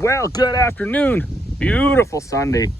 Well, good afternoon. Beautiful Sunday.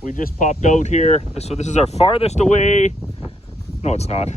We just popped out here. So this is our farthest away. No, it's not.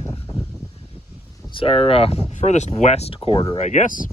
It's our furthest west quarter, I guess.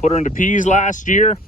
Put her into peas last year.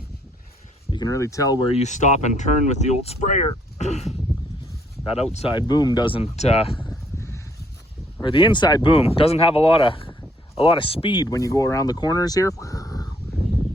You can really tell where you stop and turn with the old sprayer. That outside boom doesn't, or the inside boom doesn't have a lot of speed when you go around the corners here.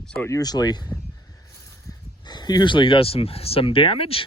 So it usually does some damage.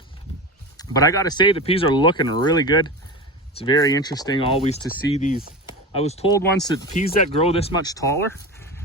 But I gotta say, the peas are looking really good. It's very interesting always to see these. I was told once that peas that grow this much taller,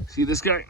see this guy,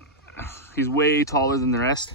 he's way taller than the rest.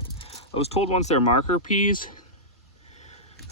I was told once they're marker peas.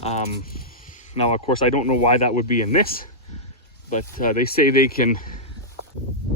Now of course I don't know why that would be in this, but they say they can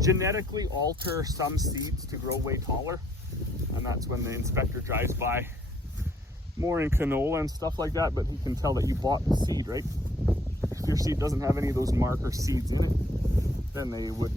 genetically alter some seeds to grow way taller, and that's when the inspector drives by more in canola and stuff like that, but he can tell that you bought the seed, right? If your seed doesn't have any of those marker seeds in it, then they would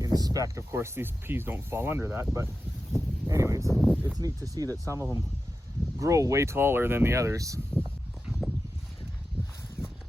inspect. Of course, these peas don't fall under that, but anyways, it's neat to see that some of them grow way taller than the others.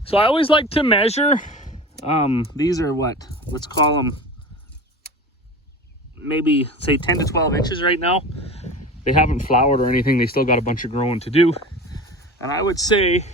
So I always like to measure. These are let's call them maybe say 10 to 12 inches right now. They haven't flowered or anything. They still got a bunch of growing to do. And I would say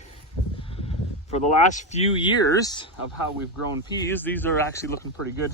for the last few years of how we've grown peas, these are actually looking pretty good.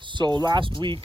So last week,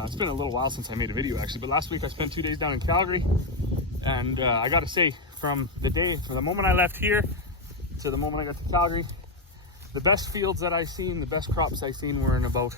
it's been a little while since I made a video actually, but last week I spent 2 days down in Calgary. And I gotta say, from the moment I left here to the moment I got to Calgary, the best fields that I've seen, the best crops I've seen were in about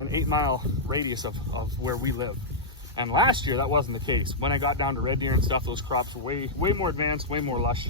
an 8-mile radius of where we live. And last year that wasn't the case. When I got down to Red Deer and stuff, those crops were way more advanced, way more lush.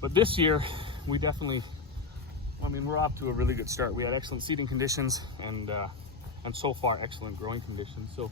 But this year we definitely, we're off to a really good start. We had excellent seeding conditions and so far excellent growing conditions. So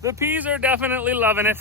the peas are definitely loving it.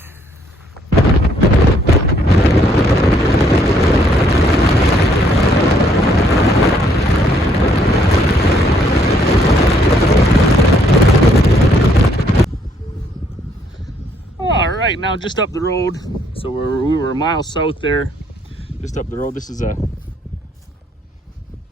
Right now, just up the road, so we were a mile south there, just up the road. This is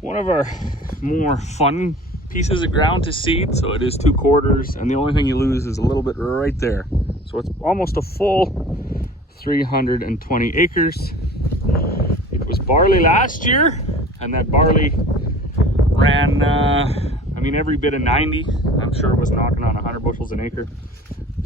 one of our more fun pieces of ground to seed. So it is 2 quarters, and the only thing you lose is a little bit right there. So it's almost a full 320 acres. It was barley last year, and that barley ran every bit of 90. I'm sure it was knocking on 100 bushels an acre.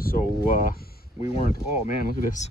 So we weren't, oh man, look at this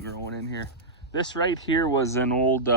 growing in here. This right here was an old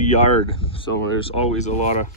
yard, so there's always a lot of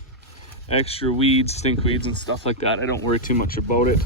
extra weeds, stinkweeds and stuff like that. I don't worry too much about it.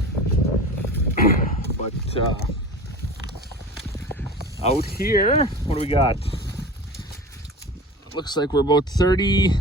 But out here, what do we got? It looks like we're about 30,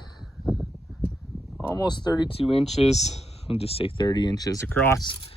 almost 32 inches. I'll just say 30 inches across.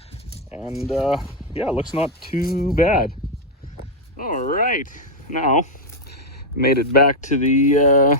And yeah, it looks not too bad. All right, now made it back to the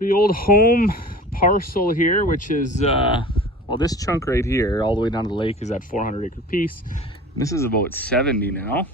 old home parcel here, which is this chunk right here all the way down to the lake is that 400-acre piece. And this is about 70 now.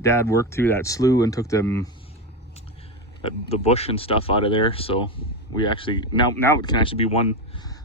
Dad worked through that slough and took the bush and stuff out of there, so we actually now it can actually be one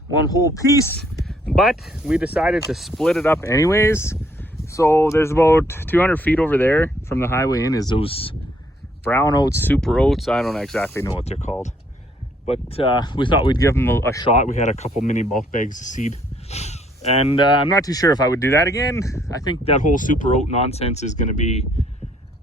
whole piece. But we decided to split it up anyways. So there's about 200 feet over there from the highway in is those brown oats, super oats. I don't exactly know what they're called. But we thought we'd give them a shot. We had a couple mini bulk bags of seed. And I'm not too sure if I would do that again. I think that whole super oat nonsense is going to be,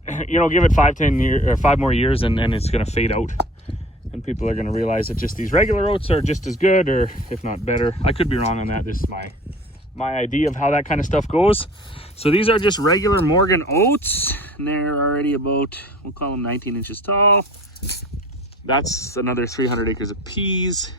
give it 5 more years and it's going to fade out. And people are going to realize that just these regular oats are just as good, or if not better. I could be wrong on that. This is my idea of how that kind of stuff goes. So these are just regular Morgan oats, and they're already about, we'll call them 19 inches tall. That's another 300 acres of peas.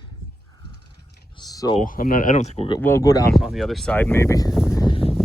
So I don't think we'll go down on the other side maybe.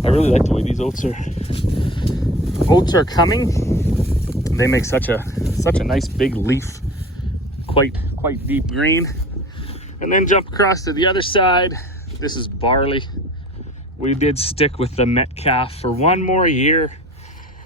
I really like the way these oats are coming. They make such a nice big leaf. Quite deep green. And then jump across to the other side. This is barley. we did stick with the Metcalf for one more year.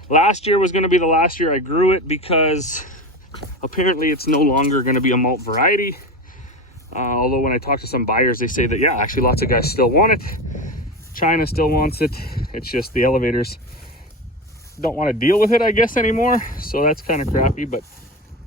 Last year was going to be the last year I grew it because apparently it's no longer going to be a malt variety. Although when I talk to some buyers, they say that, yeah, actually lots of guys still want it. China still wants it. It's just the elevators don't want to deal with it, I guess, anymore. So that's kind of crappy, but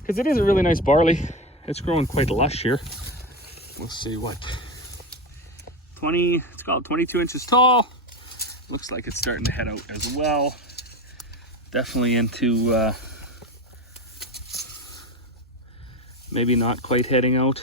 because it is a really nice barley. It's growing quite lush here. We'll see what, it's called 22 inches tall. Looks like it's starting to head out as well. Definitely into, maybe not quite heading out.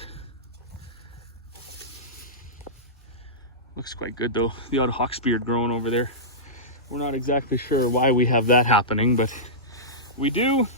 Looks quite good though. The odd hawksbeard growing over there. We're not exactly sure why we have that happening, but we do.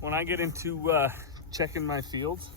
When I get into checking my fields,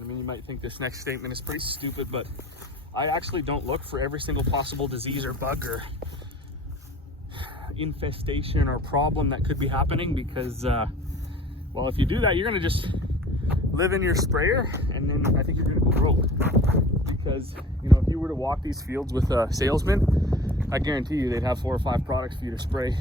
I mean, you might think this next statement is pretty stupid, but I actually don't look for every single possible disease or bug or infestation or problem that could be happening, because well, if you do that, you're gonna just live in your sprayer, and then I think you're gonna go broke. Because, you know, if you were to walk these fields with a salesman, I guarantee you they'd have 4 or 5 products for you to spray.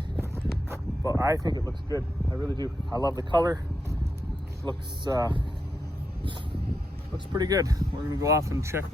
But I think it looks good. I really do. I love the color. Looks pretty good. We're gonna go off and check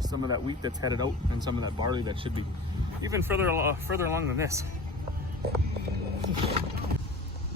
some of that wheat that's headed out, and some of that barley that should be even further along than this.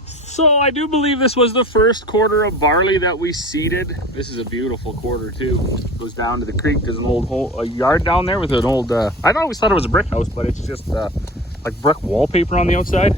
So I do believe this was the first quarter of barley that we seeded. This is a beautiful quarter too. It goes down to the creek. There's an old a yard down there with an old, I always thought it was a brick house, but it's just like brick wallpaper on the outside.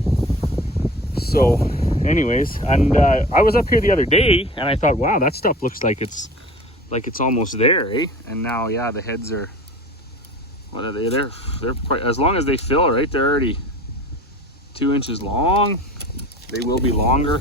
So anyways, and I was up here the other day and I thought, wow, that stuff looks like it's almost there, eh? And now, yeah, the heads are, what are they? They're quite, as long as they fill, right? They're already 2 inches long. They will be longer.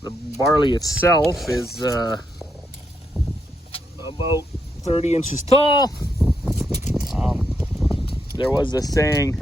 The barley itself is about 30 inches tall. There was a saying,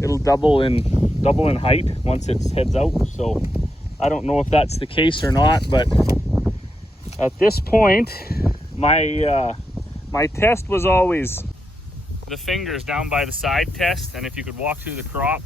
it'll double in height once it heads out. So I don't know if that's the case or not, but at this point, my test was always the fingers down by the side test, and if you could walk through the crop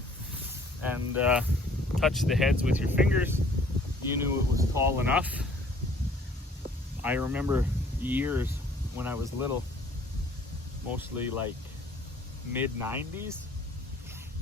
and touch the heads with your fingers, you knew it was tall enough. I remember years when I was little, mostly like mid-90s,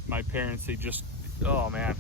my parents, they just, oh man,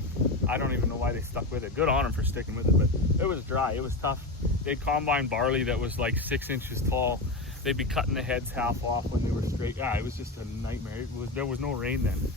I don't even know why they stuck with it. Good on them for sticking with it, but it was dry, it was tough. They'd combine barley that was like 6 inches tall. They'd be cutting the heads half off when they were straight. It was just a nightmare. There was no rain then.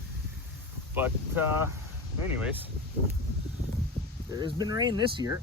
But anyways, there has been rain this year,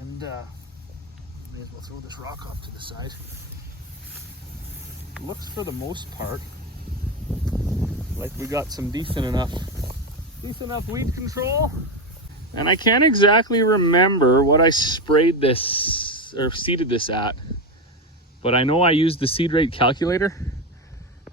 and may as well throw this rock off to the side. Looks for the most part like we got some decent enough weed control. And I can't exactly remember what I sprayed this or seeded this at, but I know I used the seed rate calculator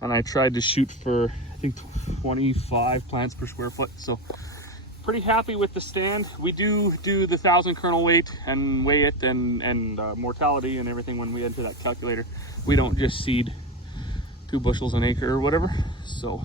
and I tried to shoot for, I think, 25 plants per square foot. So pretty happy with the stand. We do the 1,000 kernel weight and weigh it and mortality and everything when we enter that calculator. We don't just seed 2 bushels an acre or whatever. So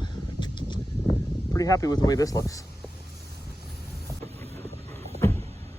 pretty happy with the way this looks.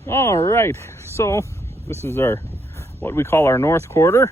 All right, so this is our, what we call our north quarter.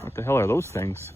What the hell are those things?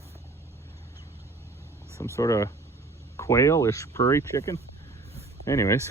Some sort of quail-ish prairie chicken. Anyways,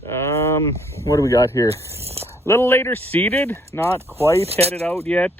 what do we got here? A little later seeded, not quite headed out yet.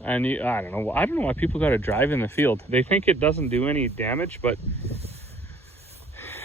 And I don't know why people got to drive in the field. They think it doesn't do any damage, but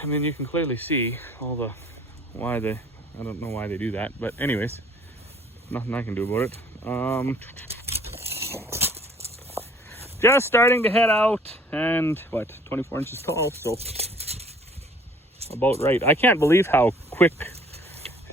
I mean, you can clearly see all the I don't know why they do that, but anyways, nothing I can do about it. Just starting to head out, and what, 24 inches tall, so about right. I can't believe how quick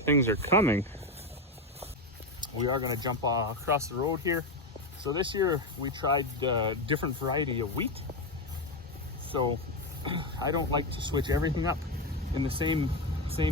things are coming. We are going to jump across the road here. So this year we tried a different variety of wheat. So I don't like to switch everything up in the same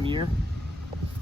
year.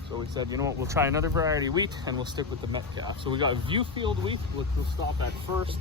So we said, you know what, we'll try another variety of wheat and we'll stick with the Metcalf. So we got Viewfield wheat, which we'll stop at first,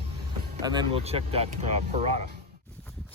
and then we'll check that Parada.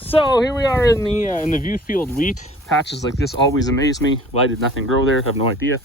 So here we are in the view field wheat. Patches like this always amaze me. Why did nothing grow there? I have no idea.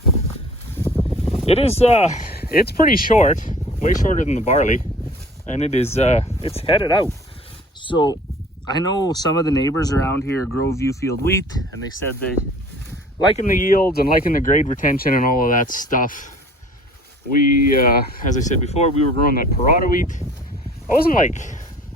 It is it's pretty short, way shorter than the barley, and it is it's headed out. So I know some of the neighbors around here grow view field wheat, and they said they liking the yields and liking the grade retention and all of that stuff. We as I said before, we were growing that parada wheat. I wasn't like,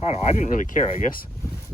I don't know, I didn't really care, I guess.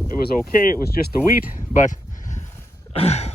It was okay, it was just the wheat, but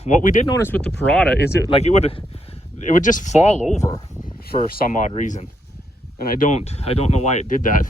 what we did notice with the parada is it would just fall over for some odd reason. And I don't know why it did that.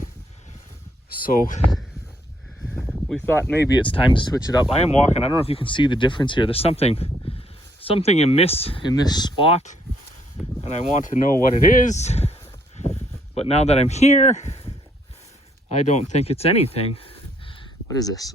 So we thought maybe it's time to switch it up. I am walking, I don't know if you can see the difference here. There's something amiss in this spot, and I want to know what it is. But now that I'm here, I don't think it's anything. What is this?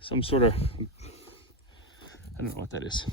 Some sort of, I don't know what that is.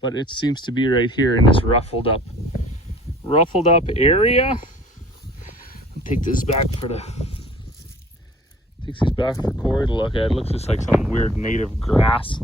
But it seems to be right here in this ruffled up area. I'll take this back takes these back for Corey to look at. It looks just like some weird native grass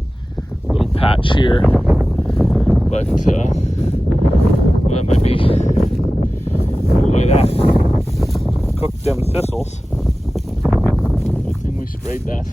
little patch here. But well, that might be, oh, look at that. Cooked them thistles. I think we sprayed that.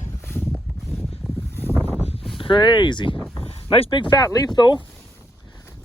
Crazy. Nice big fat leaf though.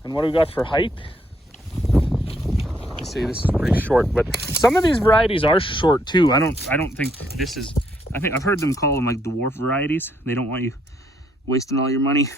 And what do we got for height? I say this is pretty short, but some of these varieties are short too. I don't think this is, I think I've heard them call them like dwarf varieties. They don't want you wasting all your money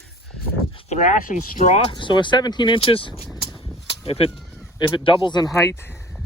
thrash and straw. So a 17 inches, if it doubles in height,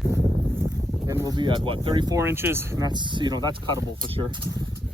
then we'll be at what, 34 inches, and that's, you know, that's cuttable for sure.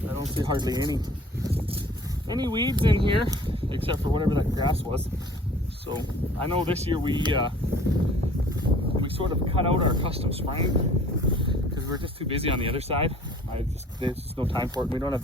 I don't see hardly any weeds in here except for whatever that grass was. So I know this year we sort of cut out our custom spraying because we're just too busy on the other side. There's just no time for it. We don't have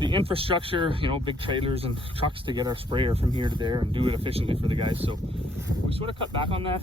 the infrastructure, you know, big trailers and trucks to get our sprayer from here to there and do it efficiently for the guys. So we sort of cut back on that.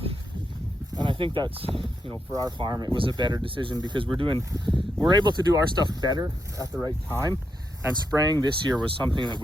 And I think that's, you know, for our farm, it was a better decision because we're able to do our stuff better at the right time. And spraying this year was something that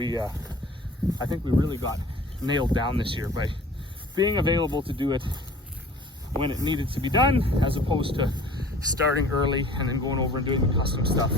I think we really got nailed down this year by being available to do it when it needed to be done, as opposed to starting early and then going over and doing the custom stuff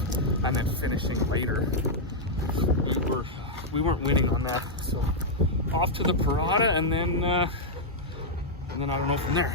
and then finishing later. We weren't winning on that. So off to the parada, and then I don't know from there.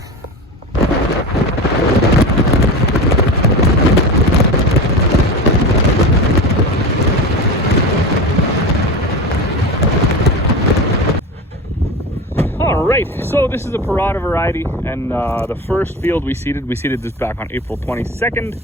Alright, so this is a parada variety, and the first field we seeded this back on April 22nd.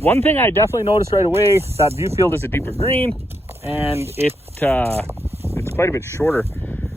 One thing I definitely noticed right away, that view field is a deeper green, and it's quite a bit shorter.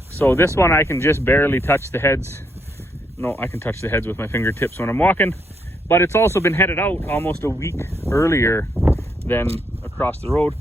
So this one I can just barely touch the heads. No, I can touch the heads with my fingertips when I'm walking, but it's also been headed out almost a week earlier than across the road.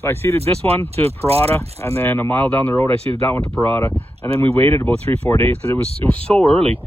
So I seeded this one to parada, and then a mile down the road I seeded that one to parada, and then we waited about 3-4 days because it was so early,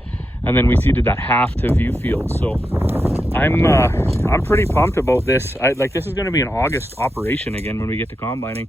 and then we seeded that half to view field. So I'm pretty pumped about this. This is going to be an August operation again when we get to combining,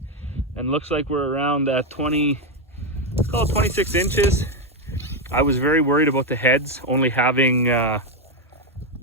and looks like we're around that 26 inches. I was very worried about the heads only having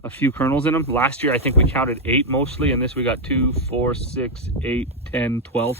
a few kernels in them. Last year I think we counted 8 mostly, and this we got 2, 4, 6, 8, 10, 12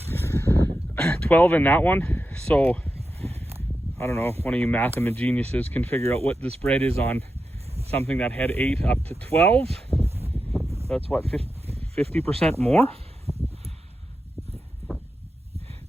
12 in that one. So I don't know, one of you mathema geniuses can figure out what the spread is on something that had 8 up to 12. That's what, 50% more?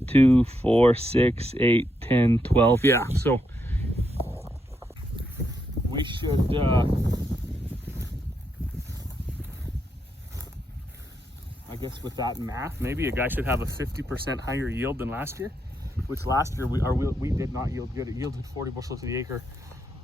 2, 4, 6, 8, 10, 12. Yeah, so we should I guess with that math, maybe a guy should have a 50% higher yield than last year, which last year we did not yield good. It yielded 40 bushels to the acre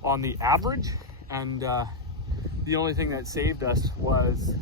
on the average, and the only thing that saved us was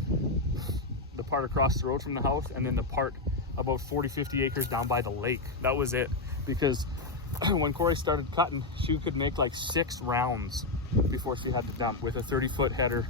the part across the road from the house, and then the part about 40-50 acres down by the lake. That was it, because when Corey started cutting, she could make like 6 rounds before she had to dump with a 30-foot header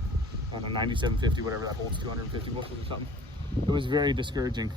and a 9750, whatever that holds, 250 bushels or something. it was very discouraging.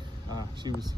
She was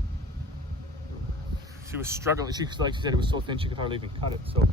struggling. Like she said, it was so thin she could hardly even cut it. So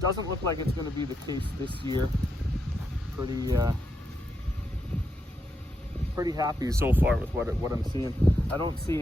doesn't look like it's going to be the case this year. Pretty happy so far with what I'm seeing. I don't see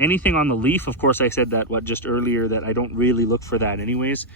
anything on the leaf. Of course, I said that just earlier, that I don't really look for that anyways.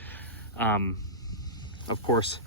Of course,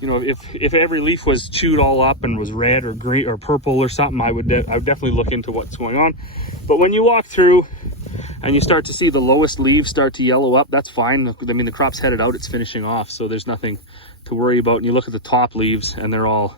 you know, if every leaf was chewed all up and was red or green or purple or something, I would definitely look into what's going on. But when you walk through and you start to see the lowest leaves start to yellow up, that's fine. I mean, the crop's headed out, it's finishing off, so there's nothing to worry about. And you look at the top leaves and they're all,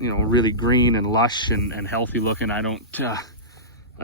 you know, really green and lush and healthy looking. I don't, that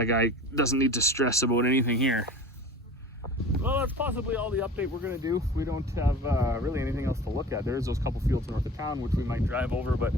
guy doesn't need to stress about anything here. Well, that's possibly all the update we're going to do. We don't have really anything else to look at. There's those couple fields north of town, which we might drive over, but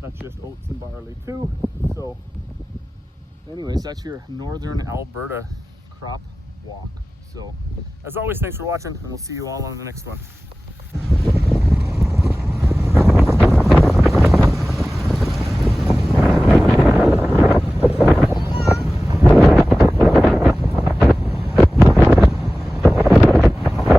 that's just oats and barley too. So anyways, that's your northern Alberta crop walk. So as always, thanks for watching, and we'll see you all on the next one.